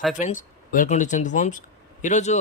Hi friends, welcome to Chandu farms. ఈరోజు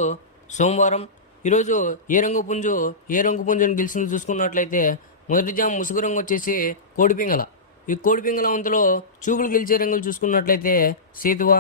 సోమవారం. ఈరోజు ఏ రంగు పుంజుని గెలిచింది చూసుకున్నట్లయితే మొదటి జామ్ ముసుగు రంగు వచ్చేసి కోడిపింగళ. ఈ కోడిపింగళ వంతులో చూపులు గెలిచే రంగులు చూసుకున్నట్లయితే సీతువ,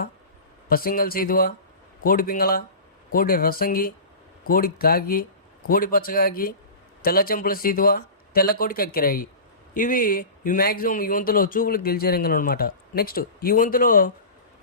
పసింగల్ సీతువ, కోడిపింగళ, కోడి రసంగి, కోడి కాకి, కోడి పచ్చకాకి, తెల్ల చెంపుల సీతువ, తెల్ల కోడి కక్కిరాయి. ఇవి మ్యాక్సిమం ఈ వంతులో చూపులు గెలిచే రంగులు అనమాట. నెక్స్ట్ ఈ వంతులో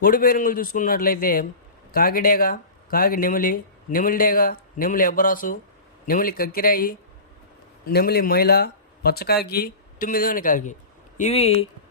ఓడిపోయే రంగులు చూసుకున్నట్లయితే కాకిడేగ, కాకి నెమిలి, నెమిలిడేగ, నెమిలి అబ్బరాసు, నెమిలి కక్కిరాయి, నెమిలి మైల, పచ్చకాకి, తొమ్మిదోని కాకి. ఇవి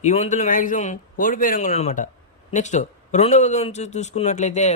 ఈ వంతులు మ్యాక్సిమం ఓడిపోయే రంగులు అనమాట. నెక్స్ట్ రెండవ వంతు చూసుకున్నట్లయితే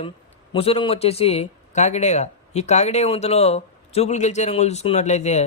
ముసుగు రంగు వచ్చేసి కాకిడేగ. ఈ కాకిడేగ వంతులో చూపులు గెలిచే రంగులు చూసుకున్నట్లయితే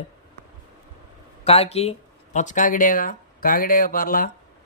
కాకి, పచ్చకాకిడేగ, కాకిడేగ పర్ల,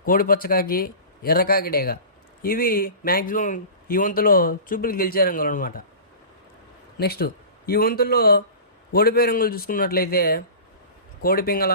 కోడి పచ్చకాకి, ఎర్ర కాకిడేగ. ఇవి మ్యాక్సిమం ఈ వంతులో చూపులు గెలిచే రంగులు అనమాట. నెక్స్ట్ ఈ వంతుల్లో ఓడిపోయే రంగులు చూసుకున్నట్లయితే కోడి పింగళ,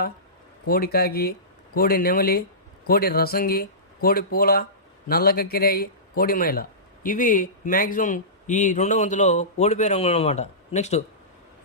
కోడి కాకి, కోడి నెమలి, కోడి రసంగి, కోడి పూల, నల్ల కక్కిరాయి, కోడి మైల. ఇవి మ్యాక్సిమం ఈ రెండో వంతులో ఓడిపోయే రంగులు అనమాట. నెక్స్ట్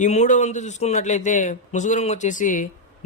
ఈ మూడో వంతు చూసుకున్నట్లయితే ముసుగు రంగు వచ్చేసి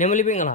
నెమలి పింగళ.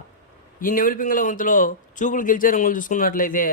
ఈ నెమలి పింగళ వంతులో చూపులు గెలిచే రంగులు చూసుకున్నట్లయితే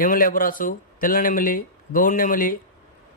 నెమలి అబ్రాసు, తెల్ల నెమలి, గౌడ్ నెమలి,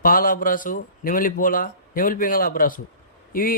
పాల అబ్రాసు, నెమలి పూల, నెమలి పింగళ అబ్రాసు. ఇవి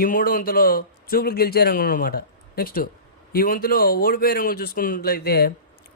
ఈ మూడో వంతులో చూపులు గెలిచే రంగులు అనమాట. నెక్స్ట్ ఈ వంతులో ఓడిపోయే రంగులు చూసుకున్నట్లయితే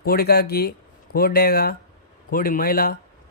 కోడికాకి, కోడేగ, కోడి మైల,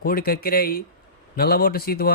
కోడి కక్కిరాయి, నల్లబొట్టు సీతువ,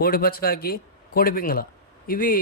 కోడి పచ్చకాకి, కోడి పింగళ. ఇవి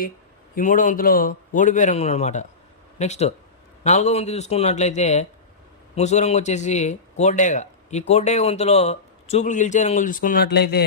ఈ మూడో వంతులో ఓడిపోయే రంగులు అనమాట. నెక్స్ట్ నాలుగో వంతు చూసుకున్నట్లయితే ముసుగు రంగు వచ్చేసి కోడేగ. ఈ కోడేగ వంతులో చూపులు గెలిచే రంగులు చూసుకున్నట్లయితే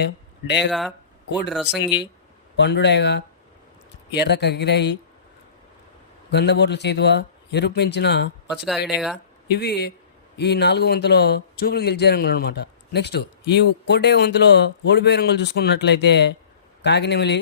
డేగ, కోడి రసంగి, పండుడేగ, ఎర్ర కకిరాయి, గంధబోట్ల చేతువ, ఎరుపు పెంచిన పచ్చకాకిడేగ. ఇవి ఈ నాలుగో వంతులో చూపులు గెలిచే రంగులు అనమాట. నెక్స్ట్ ఈ కోడేగ వంతులో ఓడిపోయే రంగులు చూసుకున్నట్లయితే కాకి నెమిలి,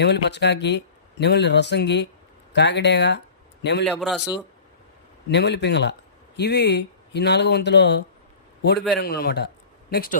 నెమిలి పచ్చకాకి, నెమిలి రసంగి, కాకిడేగ, నెమిలి అబ్రాసు, నెమిలి పింగళ. ఇవి ఈ నాలుగో వంతులో ఓడిపోయే రంగులు అనమాట. నెక్స్ట్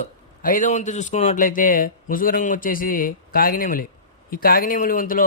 ఐదో వంతు చూసుకున్నట్లయితే ముసుగు రంగు వచ్చేసి కాకినెమిలి. ఈ కాకినెమిలి వంతులో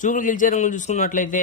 చూపులు గెలిచే రంగులు చూసుకున్నట్లయితే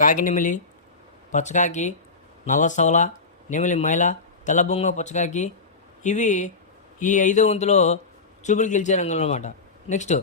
కాకినెమిలి, పచ్చకాకి, నల్ల సవల, నెమిలి మైల, తెల్ల బొంగ పచ్చకాకి. ఇవి ఈ ఐదో వంతులో చూపులు గెలిచే రంగులు అనమాట. నెక్స్ట్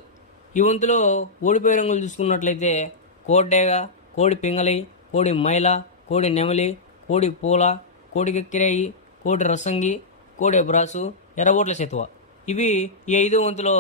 ఈ వంతులో ఓడిపోయే రంగులు చూసుకున్నట్లయితే కోడేగ, కోడి పింగళి, కోడి మైల, కోడి నెమలి, కోడి పూల, కోడి కక్కిరాయి, కోడి రసంగి, కోడి అబ్రాసు, ఎర్రబోట్ల చేతువ. ఇవి ఈ ఐదో వంతులో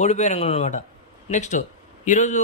ఓడిపోయే రంగులు అనమాట. నెక్స్ట్ ఈరోజు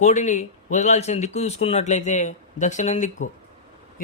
కోడిని వదలాల్సిన దిక్కు చూసుకున్నట్లయితే దక్షిణం దిక్కు.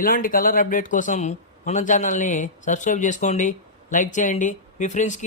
ఇలాంటి కలర్ అప్డేట్ కోసం మన ఛానల్ని సబ్స్క్రైబ్ చేసుకోండి, లైక్ చేయండి, మీ ఫ్రెండ్స్కి